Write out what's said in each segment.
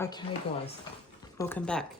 Okay guys, welcome back.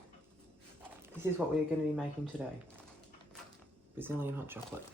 This is what we're going to be making today. Brazilian hot chocolate.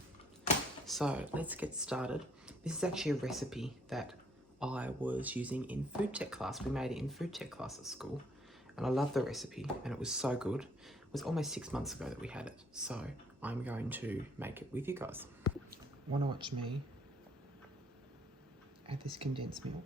So let's get started. This is actually a recipe that I was using in food tech class. We made it in food tech class at school and I love the recipe and it was so good. It was almost 6 months ago that we had it. So I'm going to make it with you guys. Want to watch me add this condensed milk.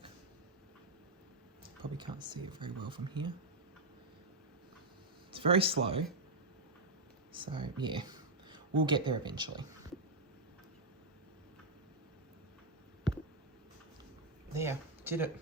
Probably can't see it very well from here. It's very slow. So yeah, we'll get there eventually. There, did it.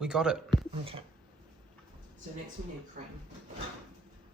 We got it. Okay. So next we need cream.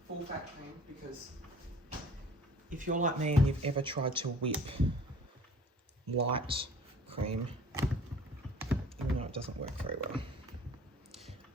Full fat cream, because if you're like me and you've ever tried to whip light cream, even though it doesn't work very well.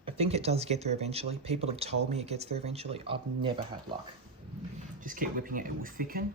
I think it does get there eventually. People have told me it gets there eventually. I've never had luck. Just keep whipping it. It will thicken,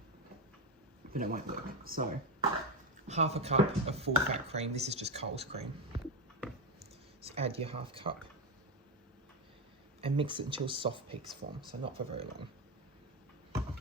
but it won't work. So, half a cup of full fat cream. This is just Coles cream. So add your half cup and mix it until soft peaks form. So not for very long.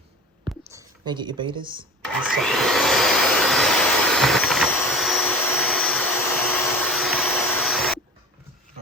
Then get your beaters and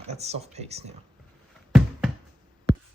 that's soft peaks now.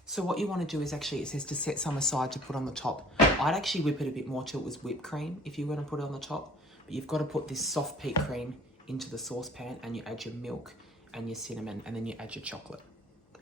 So what you want to do is actually, it says to set some aside to put on the top. I'd actually whip it a bit more till it was whipped cream if you were going to put it on the top. But you've got to put this soft peak cream into the saucepan and you add your milk and your cinnamon and then you add your chocolate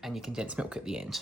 and your condensed milk at the end.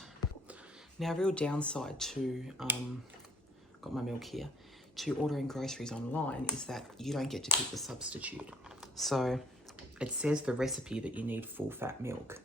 Now, real downside to, got my milk here, to ordering groceries online is that you don't get to pick the substitute. So it says the recipe that you need full fat milk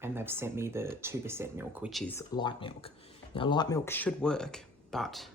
and they've sent me the 2% milk, which is light milk. Now light milk should work, but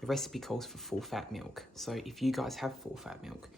the recipe calls for full fat milk. So if you guys have full fat milk,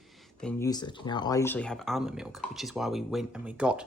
then use it. Now I usually have almond milk, which is why we went and we got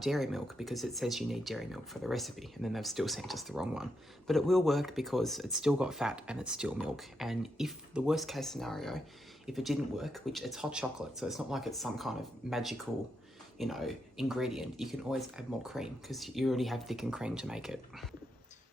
dairy milk, because it says you need dairy milk for the recipe, and then they've still sent us the wrong one. But it will work because it's still got fat and it's still milk. And if the worst case scenario, if it didn't work, which it's hot chocolate, so it's not like it's some kind of magical, you know, ingredient, you can always add more cream because you already have thickened cream to make it.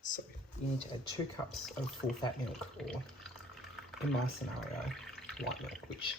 So you need to add 2 cups of full fat milk, or in my scenario, light milk, which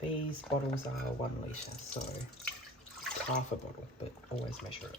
these bottles are 1 litre, so half a bottle, but always measure it.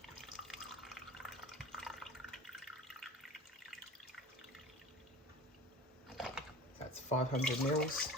That's 500 mils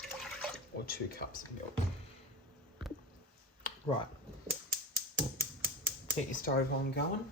or 2 cups of milk. Right. Get your stove on going,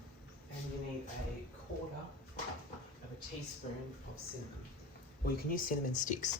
and you need a 1/4 of a teaspoon of cinnamon. Or you can use cinnamon sticks.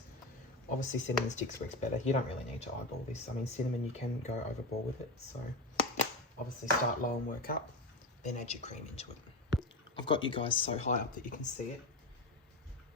Obviously cinnamon sticks works better. You don't really need to eyeball this. I mean, cinnamon, you can go overboard with it. So obviously start low and work up, then add your cream into it. I've got you guys so high up that you can see it.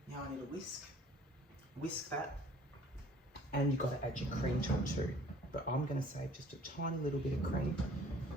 Now I need a whisk. Whisk that, and you've got to add your cream to it too. But I'm going to save just a tiny little bit of cream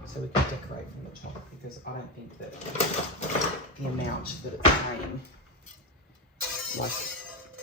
so we can decorate from the top, because I don't think that the amount that it's saying,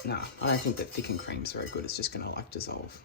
no, I don't think that thickened cream's very good. It's just going to like dissolve.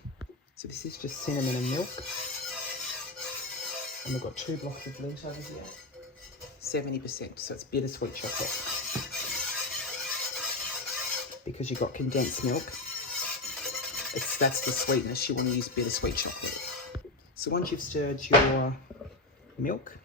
So this is just cinnamon and milk. And we've got 2 blocks of Lindt over here. 70%, so it's bittersweet chocolate. Because you've got condensed milk, that's the sweetness. You want to use bittersweet chocolate. So once you've stirred your milk,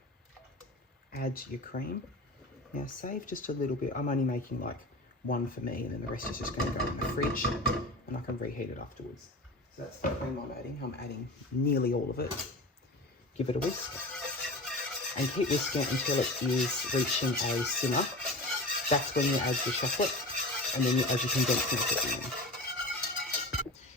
add your cream. Now save just a little bit. I'm only making like 1 for me, and then the rest is just going to go in the fridge, and I can reheat it afterwards. So that's the cream I'm adding. I'm adding nearly all of it. Give it a whisk, and keep whisking it until it is reaching a simmer. That's when you add your chocolate, and then you add your condensed milk at the end.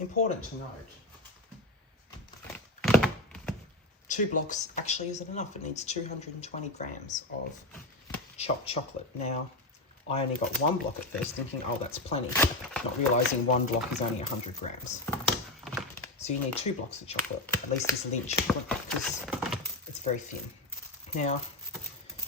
Important to note, 2 blocks actually isn't enough. It needs 220 grams of chopped chocolate. Now, I only got 1 block at first, thinking, oh, that's plenty, not realising 1 block is only 100 grams. So you need 2 blocks of chocolate, at least this Lindt chocolate, because it's very thin. Now,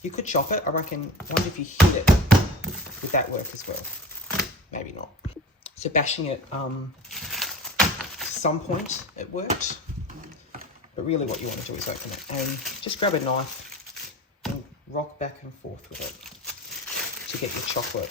you could chop it. I reckon, I wonder if you hit it, would that work as well? Maybe not. So bashing it, some point it worked, but really what you want to do is open it and just grab a knife and rock back and forth with it to get your chocolate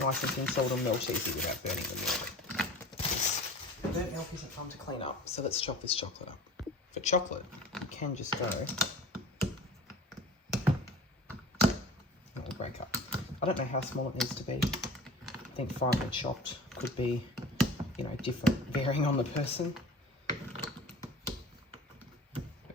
nice and thin so it'll melt easy without burning the milk. Burnt milk isn't fun to clean up, so let's chop this chocolate up. For chocolate, you can just go, it'll break up. I don't know how small it needs to be. I think finely chopped could be, you know, different, varying on the person. But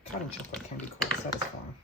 cutting chocolate can be quite satisfying.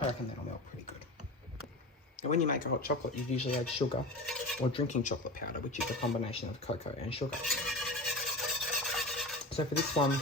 I reckon that'll melt pretty good. Now when you make a hot chocolate, you usually add sugar or drinking chocolate powder, which is a combination of cocoa and sugar. So for this one,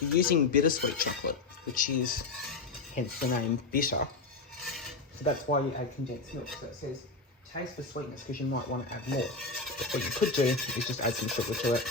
you're using bittersweet chocolate, which is hence the name bitter. So that's why you add condensed milk. So it says taste for sweetness because you might want to add more. But what you could do is just add some sugar to it.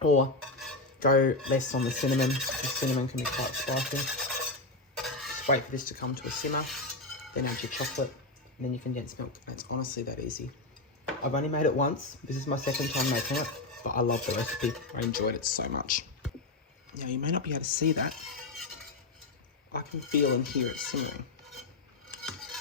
Or go less on the cinnamon, because cinnamon can be quite spicy. Just wait for this to come to a simmer, then add your chocolate, and then your condensed milk. And it's honestly that easy. I've only made it once. This is my second time making it, but I love the recipe. I enjoyed it so much. Now you may not be able to see that. I can feel and hear it simmering.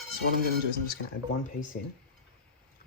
So what I'm going to do is I'm just going to add one piece in and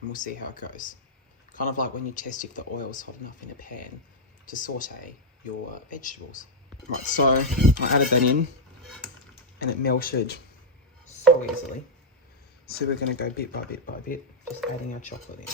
we'll see how it goes. Kind of like when you test if the oil's hot enough in a pan to saute your vegetables. Right, so I added that in and it melted so easily. So we're going to go bit by bit by bit, just adding our chocolate in.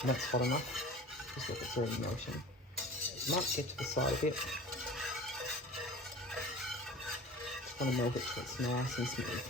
And that's hot enough. Just look, it's already melting. It might get to the side a bit. Just want to melt it so it's nice and smooth.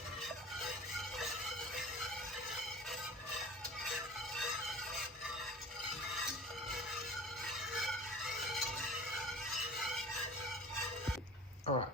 Alright,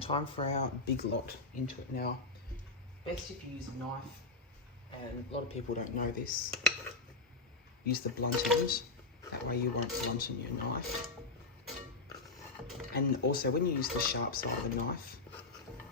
time for our big lot into it now. Best if you use a knife, and a lot of people don't know this. Use the blunt end, that way you won't blunten your knife. And also when you use the sharp side of the knife,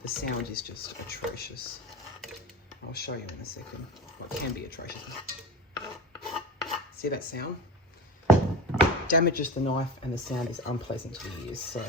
the sound is just atrocious. I'll show you in a second. Well, it can be atrocious. See that sound? Damages the knife and the sound is unpleasant to the ears. So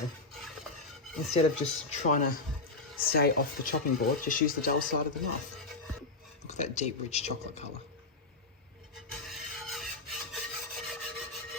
instead of just trying to stay off the chopping board, just use the dull side of the knife. Look at that deep, rich chocolate colour.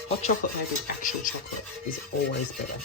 Hot chocolate made with actual chocolate is always better.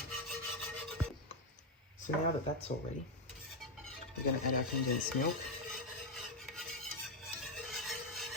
So now that that's all ready, we're going to add our condensed milk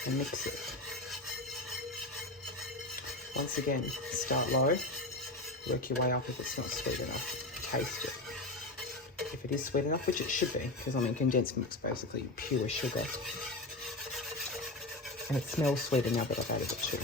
and mix it. Once again, start low, work your way up if it's not sweet enough, taste it. If it is sweet enough, which it should be, because I mean condensed milk's basically pure sugar. And it smells sweeter now that I've added it too.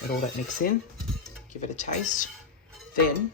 Let all that mix in, give it a taste. Then,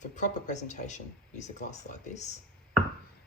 for proper presentation, use a glass like this.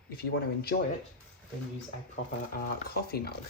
If you want to enjoy it, then use a proper coffee mug.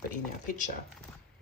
But in our picture,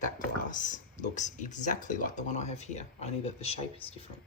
that glass looks exactly like the one I have here, only that the shape is different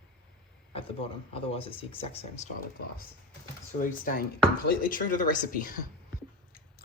at the bottom. Otherwise, it's the exact same style of glass. So we're staying completely true to the recipe.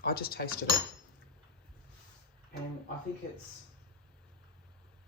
I just tasted it, and I think it's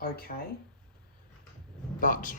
okay, but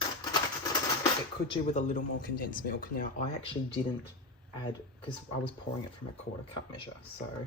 it could do with a little more condensed milk. Now, I actually didn't add, because I was pouring it from a 1/4 cup measure, so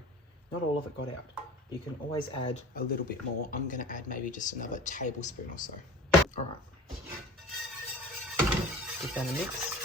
not all of it got out. You can always add a little bit more. I'm going to add maybe just another tablespoon or so. All right. Give that a mix.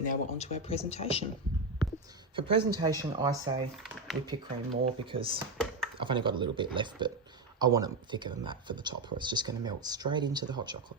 Now we're on to our presentation. For presentation, I say whipped cream more because I've only got a little bit left, but I want it thicker than that for the top, where it's just going to melt straight into the hot chocolate.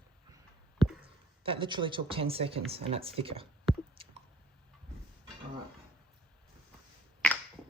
That literally took 10 seconds, and that's thicker. All right.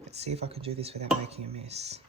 Let's see if I can do this without making a mess.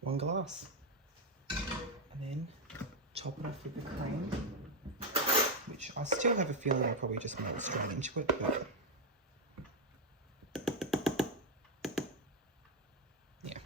One glass. And then top it off with the cream, which I still have a feeling I'll probably just melt straight into it, but yeah,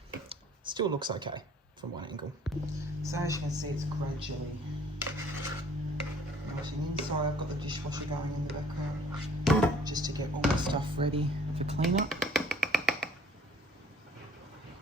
still looks okay. from one angle. So as you can see, it's gradually melting inside. I've got the dishwasher going in the background just to get all my stuff ready for cleanup.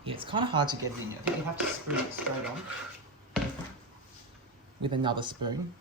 Yeah, it's kind of hard to get it in. I think you have to spoon it straight on with another spoon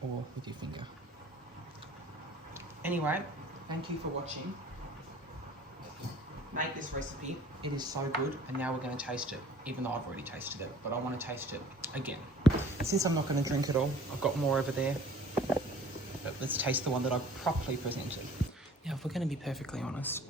or with your finger. Anyway, thank you for watching. Make this recipe. It is so good, and now we're going to taste it, even though I've already tasted it, but I want to taste it again. Since I'm not going to drink it all, I've got more over there, but let's taste the one that I've properly presented. Now, if we're going to be perfectly honest,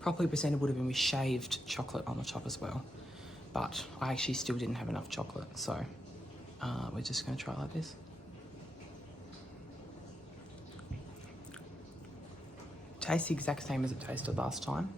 properly presented would have been with shaved chocolate on the top as well, but I actually still didn't have enough chocolate, so we're just going to try like this. Tastes the exact same as it tasted last time.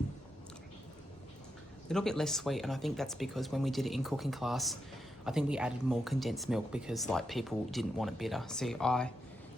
A little bit less sweet, and I think that's because when we did it in cooking class, I think we added more condensed milk because like people didn't want it bitter. See, I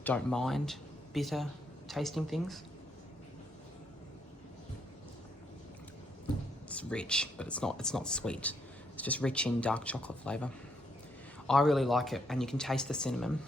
don't mind bitter tasting things. It's rich, but it's not sweet. It's just rich in dark chocolate flavour. I really like it, and you can taste the cinnamon.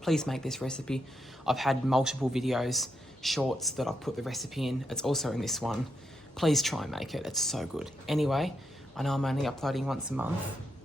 Please make this recipe. I've had multiple videos, shorts that I've put the recipe in. It's also in this one. Please try and make it. It's so good. Anyway, I know I'm only uploading once a month,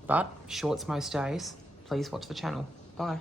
but shorts most days. Please watch the channel. Bye.